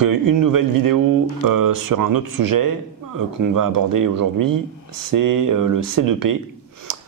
Une nouvelle vidéo sur un autre sujet qu'on va aborder aujourd'hui, c'est le C2P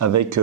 avec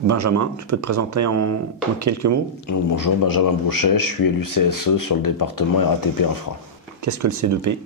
Benjamin. Tu peux te présenter en quelques mots? Bonjour, Benjamin Brochet, je suis élu CSE sur le département RATP Infra. Qu'est-ce que le C2P?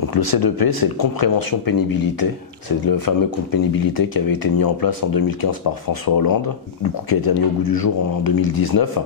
Donc le C2P, c'est le compte prévention pénibilité. C'est le fameux compte pénibilité qui avait été mis en place en 2015 par François Hollande, du coup qui a été mis au goût du jour en 2019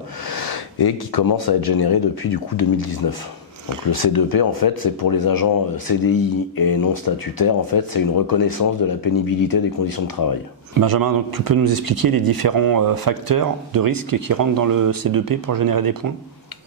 et qui commence à être généré depuis du coup 2019. Donc le C2P en fait, c'est pour les agents CDI et non statutaires, en fait, c'est une reconnaissance de la pénibilité des conditions de travail. Benjamin, donc tu peux nous expliquer les différents facteurs de risque qui rentrent dans le C2P pour générer des points?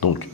Donc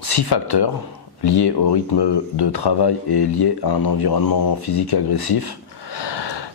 6 facteurs liés au rythme de travail et liés à un environnement physique agressif.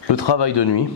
Le travail de nuit,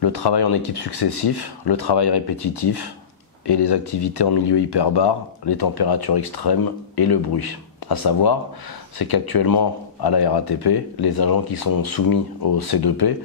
le travail en équipe successif, le travail répétitif et les activités en milieu hyperbare, les températures extrêmes et le bruit. À savoir, c'est qu'actuellement à la RATP, les agents qui sont soumis au C2P,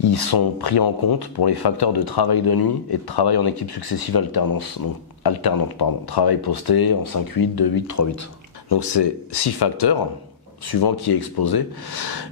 ils sont pris en compte pour les facteurs de travail de nuit et de travail en équipe successive alternante, travail posté en 5-8, 2-8, 3-8. Donc ces 6 facteurs, suivant qui est exposé,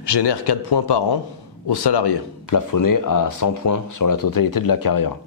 génèrent 4 points par an aux salariés, plafonnés à 100 points sur la totalité de la carrière.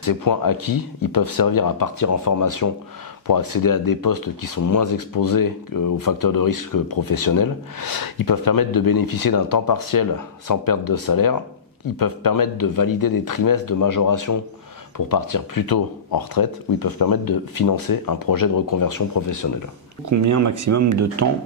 Ces points acquis, ils peuvent servir à partir en formation pour accéder à des postes qui sont moins exposés aux facteurs de risque professionnels. Ils peuvent permettre de bénéficier d'un temps partiel sans perte de salaire. Ils peuvent permettre de valider des trimestres de majoration pour partir plus tôt en retraite, ou ils peuvent permettre de financer un projet de reconversion professionnelle. Combien maximum de temps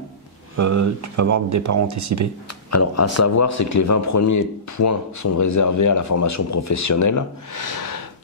tu peux avoir de départ anticipé? Alors, à savoir, c'est que les 20 premiers points sont réservés à la formation professionnelle.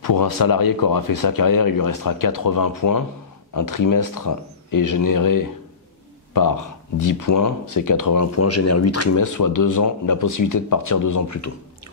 Pour un salarié qui aura fait sa carrière, il lui restera 80 points. Un trimestre est généré par 10 points. Ces 80 points génèrent 8 trimestres, soit 2 ans, la possibilité de partir 2 ans plus tôt.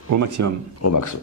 Au maximum? Au max.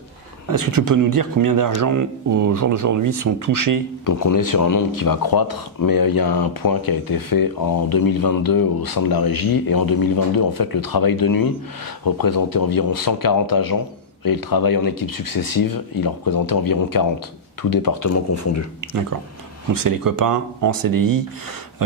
Est-ce que tu peux nous dire combien d'argent au jour d'aujourd'hui sont touchés? Donc on est sur un nombre qui va croître, mais il y a un point qui a été fait en 2022 au sein de la régie, et en 2022 en fait le travail de nuit représentait environ 140 agents, et le travail en équipe successive il en représentait environ 40, tout département confondu. D'accord. Donc c'est les copains en CDI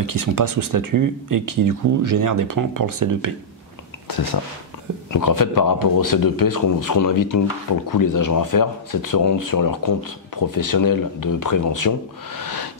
qui ne sont pas sous statut et qui du coup génèrent des points pour le C2P. C'est ça. Donc en fait par rapport au C2P, ce qu'on invite nous pour le coup les agents à faire, c'est de se rendre sur leur compte professionnel de prévention.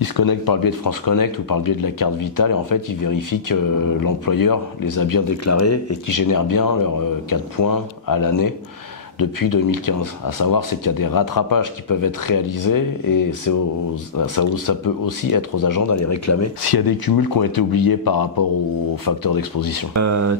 Ils se connectent par le biais de France Connect ou par le biais de la carte vitale et en fait ils vérifient que l'employeur les a bien déclarés et qu'ils génèrent bien leurs 4 points à l'année depuis 2015. À savoir, c'est qu'il y a des rattrapages qui peuvent être réalisés et ça peut aussi être aux agents d'aller réclamer s'il y a des cumuls qui ont été oubliés par rapport aux facteurs d'exposition.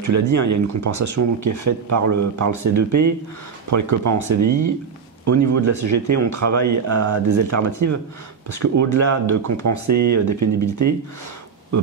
Tu l'as dit, hein, il y a une compensation donc, qui est faite par le C2P pour les copains en CDI. Au niveau de la CGT, on travaille à des alternatives parce qu'au-delà de compenser des pénibilités,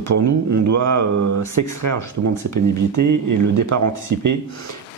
pour nous, on doit s'extraire justement de ces pénibilités et le départ anticipé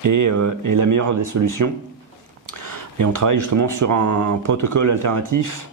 est la meilleure des solutions. Et on travaille justement sur un protocole alternatif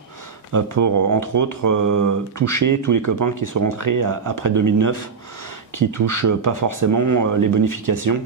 pour, entre autres, toucher tous les copains qui sont rentrés après 2009, qui touchent pas forcément les bonifications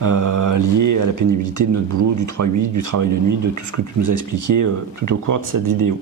liées à la pénibilité de notre boulot, du 3-8, du travail de nuit, de tout ce que tu nous as expliqué tout au cours de cette vidéo.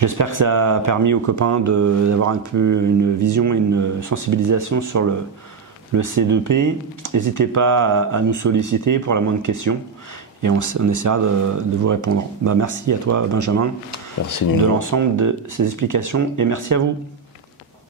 J'espère que ça a permis aux copains d'avoir un peu une vision et une sensibilisation sur le C2P. N'hésitez pas à nous solliciter pour la moindre question et on essaiera de vous répondre. Merci à toi Benjamin. Merci de l'ensemble de ces explications et merci à vous.